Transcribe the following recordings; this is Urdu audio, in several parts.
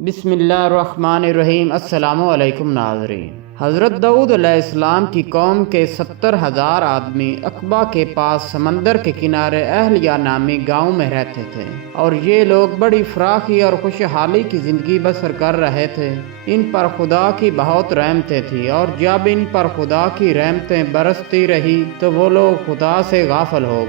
بسم اللہ الرحمن الرحیم۔ السلام علیکم ناظرین۔ حضرت داؤد علیہ السلام کی قوم کے 70,000 آدمی عقبہ کے پاس سمندر کے کنارے اہلیہ نامی گاؤں میں رہتے تھے، اور یہ لوگ بڑی فراخی اور خوشحالی کی زندگی بسر کر رہے تھے۔ ان پر خدا کی بہت رحمتیں تھیں، اور جب ان پر خدا کی رحمتیں برستی رہی تو وہ لوگ خدا سے غافل ہو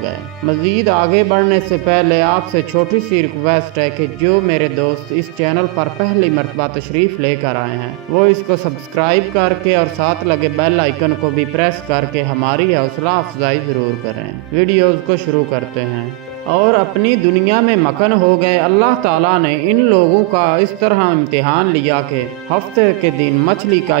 گئے۔ مزید آگے بڑھنے سے پہلے آپ سے چھوٹی سی ریکویسٹ ہے کہ جو میرے دوست اس چینل پر پہلی مرتبہ تشریف لے کر آئے ہیں وہ اس کو سبسکرائب کر کے اور ساتھ لگے بیل آئیکن کو بھی پریس کر کے ہماری حوصلہ افزائی ضرور کریں۔ ویڈیوز کو شروع کرتے ہیں۔ اور اپنی دنیا میں مکن ہو گئے، اللہ تعالیٰ نے ان لوگوں کا اس طرح امتحان لیا کہ ہفتے کے دن مچھلی کا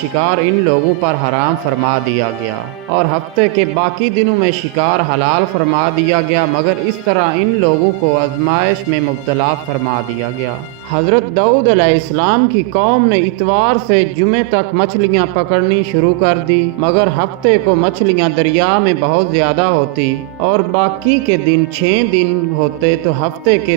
شکار ان لوگوں پر حرام فرما دیا گیا، اور ہفتے کے باقی دنوں میں شکار حلال فرما دیا گیا، مگر اس طرح ان لوگوں کو آزمائش میں مبتلا فرما دیا گیا۔ حضرت داؤد علیہ السلام کی قوم نے اتوار سے جمعے تک مچھلیاں پکڑنی شروع کر دی، مگر ہفتے کو مچھلیاں دریا میں بہت زیادہ ہوتی اور باقی کے دن 6 دن ہوتے، تو ہفتے کے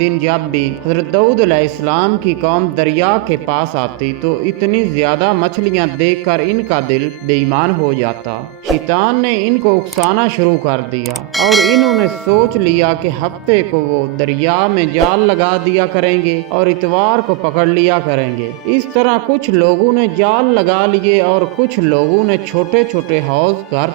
دن جب بھی حضرت داؤد علیہ السلام کی قوم دریا کے پاس آتی تو اتنی زیادہ مچھلیاں دیکھ کر ان کا دل بے ایمان ہو جاتا۔ شیطان نے ان کو اکسانا شروع کر دیا، اور انہوں نے سوچ لیا کہ ہفتے کو وہ دریا میں جال لگا دیا کریں گے اور اتوار کو پکڑ لیا کریں گے۔ اس طرح کچھ لوگوں نے جال لگا لیے اور کچھ لوگوں نے چھوٹے چھوٹے حوض گھر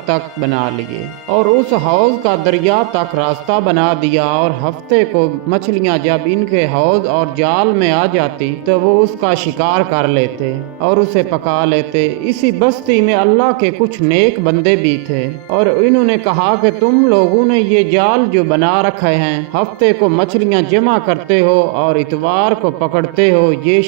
تک بنا لیے اور اس حوض کا دریا تک راستہ بنا دیا، اور ہفتے کو مچھلیاں جب ان کے حوض اور جال میں آ جاتی تو وہ اس کا شکار کر لیتے اور اسے پکا لیتے۔ اسی بستی میں اللہ کے کچھ نیک بندے بھی تھے، اور انہوں نے کہا کہ تم لوگوں نے یہ جال جو بنا رکھے ہیں، ہفتے کو مچھلیاں جمع کرتے ہو اور اتوار کو پکڑتے ہو، یہ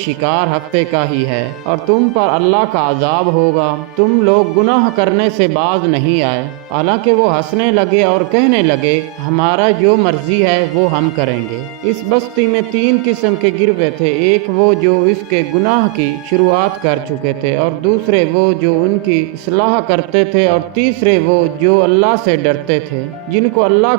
شکار ہفتے کا ہی ہے اور تم پر اللہ کا عذاب ہوگا۔ تم لوگ گناہ کرنے سے باز نہیں آئے۔ حالانکہ وہ ہنسنے لگے اور کہنے لگے، ہمارا جو مرضی ہے وہ ہم کریں گے۔ اس بستی میں 3 قسم کے گروہ تھے، ایک وہ جو اس کے گناہ کی شروعات کر چکے تھے، اور دوسرے وہ جو ان کی اصلاح کرتے تھے، اور تیسرے وہ جو اللہ سے ڈرتے تھے۔ جن کو اللہ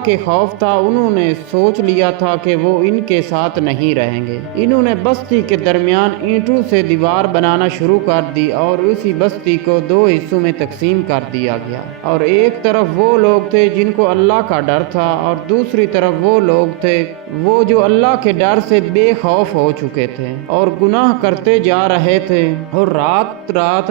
کے خوف تھا انہوں نے سوچ لیا تھا کہ وہ ان کے ساتھ نہیں رہیں گے۔ انہوں نے بستی کے درمیان اینٹوں سے دیوار بنانا شروع کر دی، اور اسی بستی کو 2 حصوں میں تقسیم کر دیا گیا، اور ایک طرف وہ لوگ تھے جن کو اللہ کا ڈر تھا، اور دوسری طرف وہ لوگ تھے وہ جو اللہ کے ڈر سے بے خوف ہو چکے تھے اور گناہ کرتے جا رہے تھے۔ اور رات رات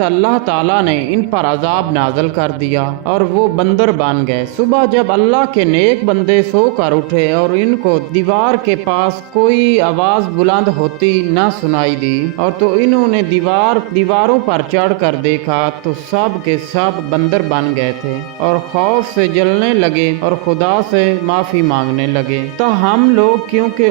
اللہ تعالیٰ نے ان پر عذاب نازل کر دیا اور وہ بندر بن گئے۔ صبح جب اللہ کے نیک بندے سو کر اٹھے اور ان کو دیوار کے پاس کوئی آواز بلند ہوتی نہ سنائی دی، اور تو انہوں نے دیواروں پر چڑھ کر دیکھا تو سب کے سب بندر بن گئے تھے، اور خوف سے جلنے لگے اور خدا سے معافی مانگنے لگے۔ تو ہم لوگ کیونکہ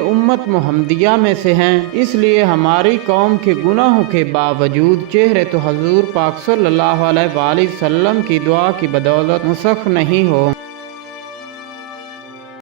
امت محمدیہ میں سے ہیں، اس لیے ہماری قوم کے گناہوں کے باوجود چہرے تو حضور پاک صلی اللہ علیہ وآلہ وسلم کی دعا کی بدولت مسخ نہیں ہوں